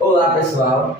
Olá pessoal,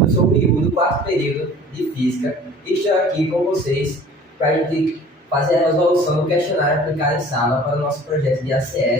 eu sou o Ryu do quarto período de Física e estou aqui com vocês para a gente fazer a resolução do questionário aplicado em sala para o nosso projeto de ACS.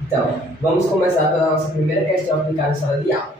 Então, vamos começar pela nossa primeira questão aplicada em sala de aula.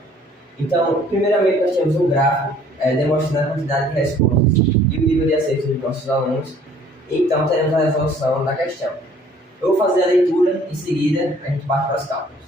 Então, primeiramente nós temos um gráfico demonstrando a quantidade de respostas e o nível de aceito dos nossos alunos. Então, teremos a resolução da questão. Eu vou fazer a leitura, em seguida a gente parte para os cálculos.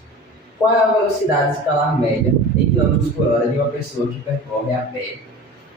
Qual é a velocidade escalar média em km por hora de uma pessoa que percorre a pé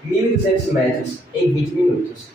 1.200 metros em 20 minutos?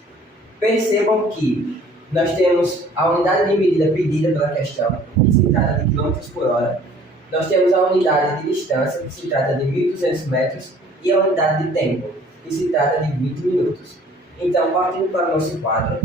Percebam que nós temos a unidade de medida pedida pela questão, que se trata de km por hora. Nós temos a unidade de distância, que se trata de 1.200 metros, e a unidade de tempo, que se trata de 20 minutos. Então, partindo para o nosso quadro,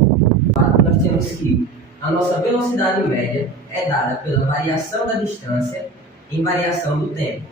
nós temos que a nossa velocidade média é dada pela variação da distância em variação do tempo.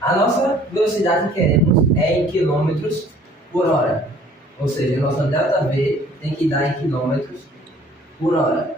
A nossa velocidade que queremos é em km por hora, ou seja, a nossa ΔV tem que dar em km por hora.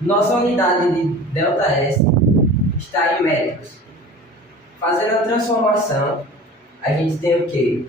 Nossa unidade de ΔS está em metros. Fazendo a transformação, a gente tem o quê?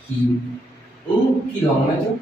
Que 1 km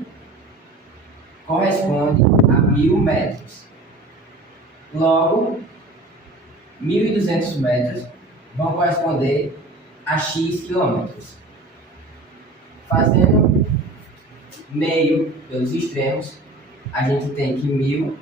corresponde a 1.000 metros. Logo, 1.200 metros vão corresponder a x quilômetros. Fazendo meio pelos extremos, a gente tem que 1.000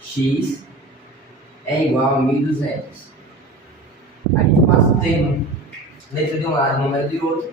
x é igual a 1.200. A gente passa o termo, letra de um lado, número de outro.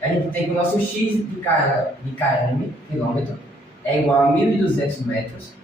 A gente tem que o nosso x de km, quilômetro, é igual a 1.200 metros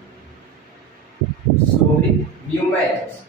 sobre 1.000 metros.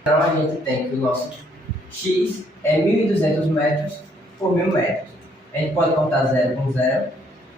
Então, a gente tem que o nosso x é 1.200 metros por 1.000 metros. A gente pode cortar 0 com 0,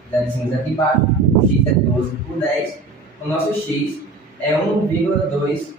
0 de cima, 0 de baixo. O x é 12 por 10. O nosso x é 1,2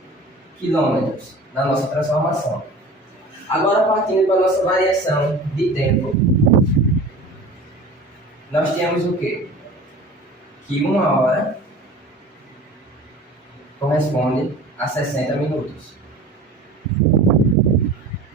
km na nossa transformação. Agora, partindo para a nossa variação de tempo, nós temos o quê? Que 1 hora corresponde a 60 minutos.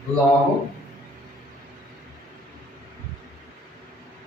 Logo,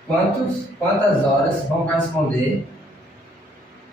quantas horas vão corresponder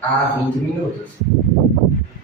a 20 minutos?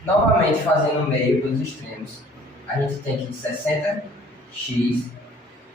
Novamente, fazendo meio pelos extremos, a gente tem que 60x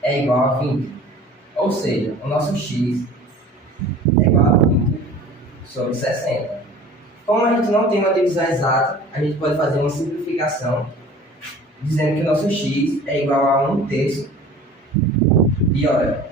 é igual a 20. Ou seja, o nosso x é igual a 20 sobre 60. Como a gente não tem uma divisão exata, a gente pode fazer uma simplificação, dizendo que o nosso x é igual a 1/3 de hora.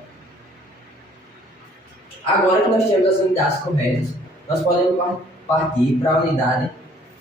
Agora que nós temos as unidades corretas, nós podemos partir para a unidade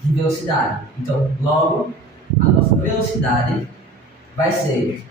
de velocidade. Então, logo, a nossa velocidade vai ser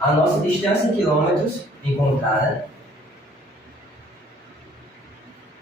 a nossa distância em quilômetros encontrada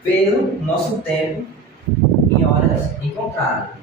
pelo nosso tempo em horas encontrado.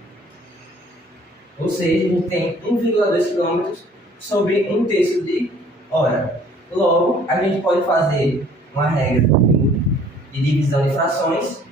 Ou seja, a gente tem 1,2 km sobre 1/3 de hora. Logo, a gente pode fazer uma regra de divisão de frações,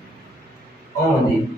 onde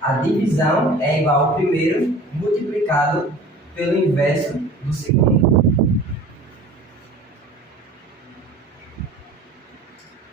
a divisão é igual ao primeiro multiplicado pelo inverso do segundo.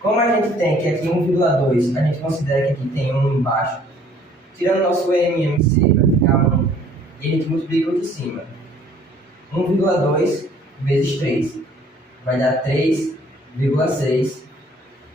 Como a gente tem que aqui 1,2, a gente considera que aqui tem 1 embaixo. Tirando nosso MMC, vai ficar 1. E a gente multiplica o de cima. 1,2 vezes 3. Vai dar 3,6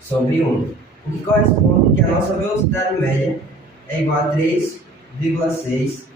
sobre 1. O que corresponde que a nossa velocidade média é igual a 3,6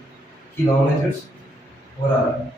km por hora.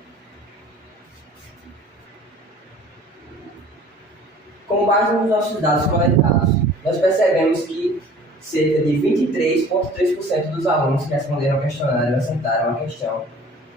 Com base nos nossos dados coletados, nós percebemos que cerca de 23,3% dos alunos que responderam ao questionário acertaram a questão,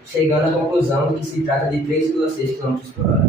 chegando à conclusão de que se trata de 3,6 km por hora.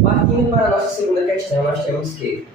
Partindo para a nossa segunda questão, nós temos que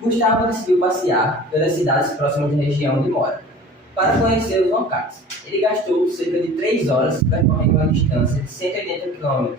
Gustavo decidiu passear pelas cidades próximas da região onde mora, para conhecer os locais. Ele gastou cerca de 3 horas percorrendo uma distância de 180 km.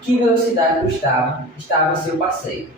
Que velocidade Gustavo estava em seu passeio?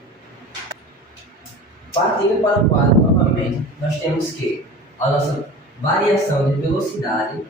Partindo para o quadro novamente, nós temos que a nossa variação de velocidade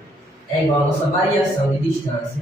é igual a nossa variação de distância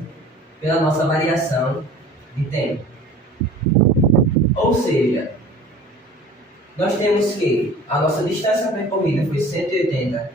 pela nossa variação de tempo. Ou seja, nós temos que a nossa distância percorrida foi 180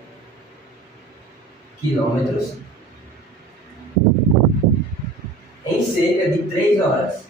quilômetros em cerca de 3 horas.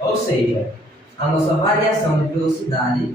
Ou seja, a nossa variação de velocidade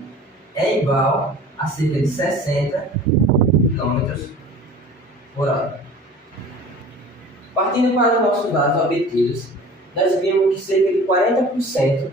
é igual a cerca de 60 km por hora. Partindo para os nossos dados obtidos, nós vimos que cerca de 40%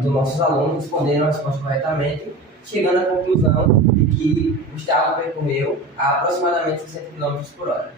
dos nossos alunos responderam a resposta corretamente, chegando à conclusão de que o Gustavo percorreu a aproximadamente 60 km por hora.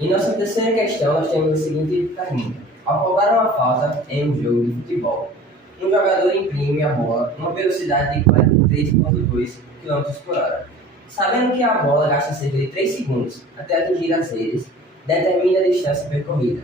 Em nossa terceira questão, nós temos a seguinte pergunta. Ao cobrar uma falta em um jogo de futebol, um jogador imprime a bola numa velocidade de 43,2 km por hora. Sabendo que a bola gasta cerca de 3 segundos até atingir as redes, determina a distância percorrida.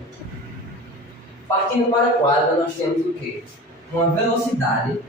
Partindo para o quadro, nós temos o quê? Uma velocidade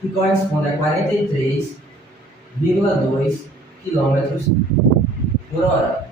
que corresponde a 43,2 km por hora.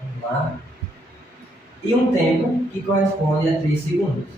Vamos lá. E um tempo que corresponde a 3 segundos.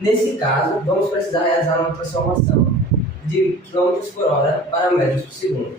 Nesse caso, vamos precisar realizar uma transformação de km por hora para metros por segundo.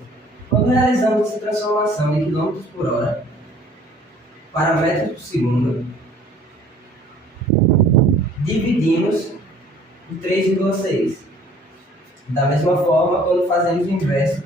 Quando realizamos essa transformação de km por hora para metros por segundo, dividimos por 3,6. Da mesma forma, quando fazemos o inverso,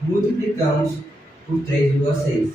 multiplicamos por 3,6.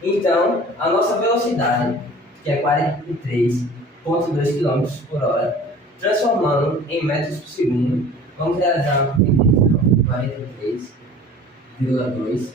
Então, a nossa velocidade, que é 43,2 km por hora, transformando em metros por segundo, vamos realizar uma divisão de 43,2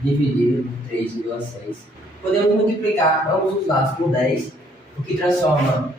dividido por 3,6. Podemos multiplicar ambos os lados por 10, o que transforma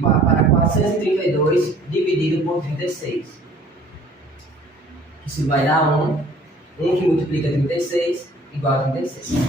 para 432 dividido por 36. Isso vai dar 1. 1 que multiplica 36 igual a 36.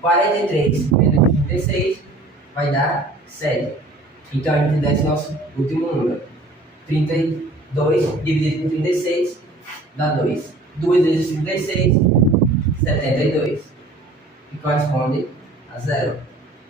43 menos 36 vai dar 7. Então a gente desce nosso último número. 32 dividido por 36 dá 2. 2 vezes 36, 72. E corresponde a 0.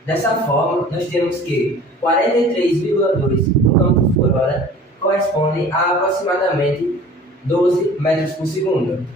Dessa forma, nós temos que 43,2 km por hora corresponde a aproximadamente 12 metros por segundo.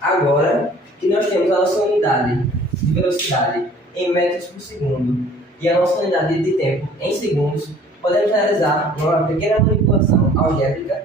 Agora que nós temos a nossa unidade de velocidade em metros por segundo e a nossa unidade de tempo em segundos, podemos realizar uma pequena manipulação algébrica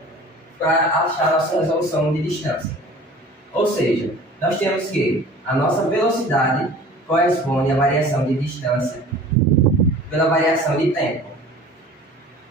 para achar a nossa resolução de distância. Ou seja, nós temos que a nossa velocidade corresponde à variação de distância pela variação de tempo.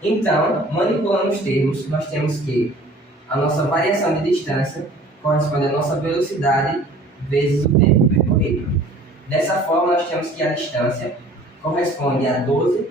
Então, manipulando os termos, nós temos que a nossa variação de distância corresponde à nossa velocidade vezes o tempo percorrido. Dessa forma, nós temos que a distância corresponde a 12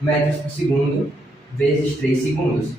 metros por segundo vezes 3 segundos.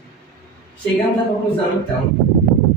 Chegamos à conclusão, então,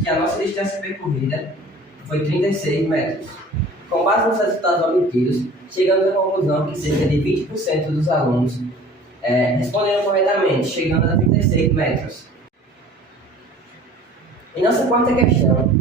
que a nossa distância percorrida foi 36 metros. Com base nos resultados obtidos, chegamos à conclusão que cerca de 20% dos alunos responderam corretamente, chegando a 36 metros. Em nossa quarta questão,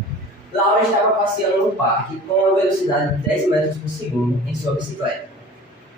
Laura estava passeando no parque com uma velocidade de 10 metros por segundo em sua bicicleta.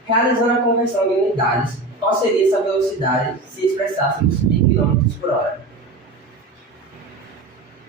Realizando a conversão de unidades, qual seria essa velocidade se expressássemos em km por hora?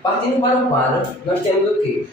Partindo para o quadro, nós temos o quê?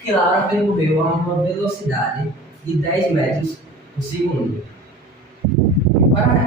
Que Laura percorreu a uma velocidade de 10 metros por segundo.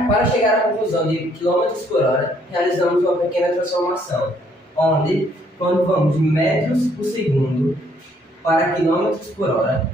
Para chegar à conclusão de km por hora, realizamos uma pequena transformação, onde, quando vamos de metros por segundo para quilômetros por hora,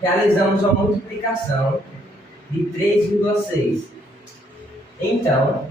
realizamos uma multiplicação de 3,6. Então,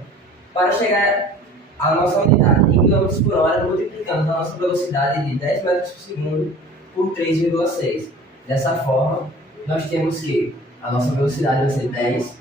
para chegar à nossa unidade em km por hora, multiplicamos a nossa velocidade de 10 metros por segundo por 3,6. Dessa forma, nós temos que a nossa velocidade vai ser 10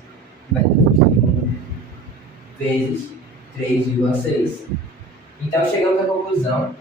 metros por segundo vezes 3,6. Então, chegamos à conclusão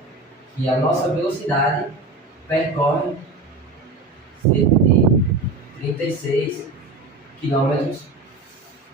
que a nossa velocidade percorre cerca de 36 km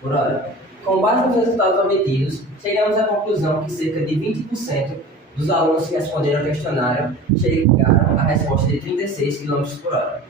por hora. Com base nos resultados obtidos, chegamos à conclusão que cerca de 20% dos alunos que responderam ao questionário chegaram à resposta de 36 km por hora.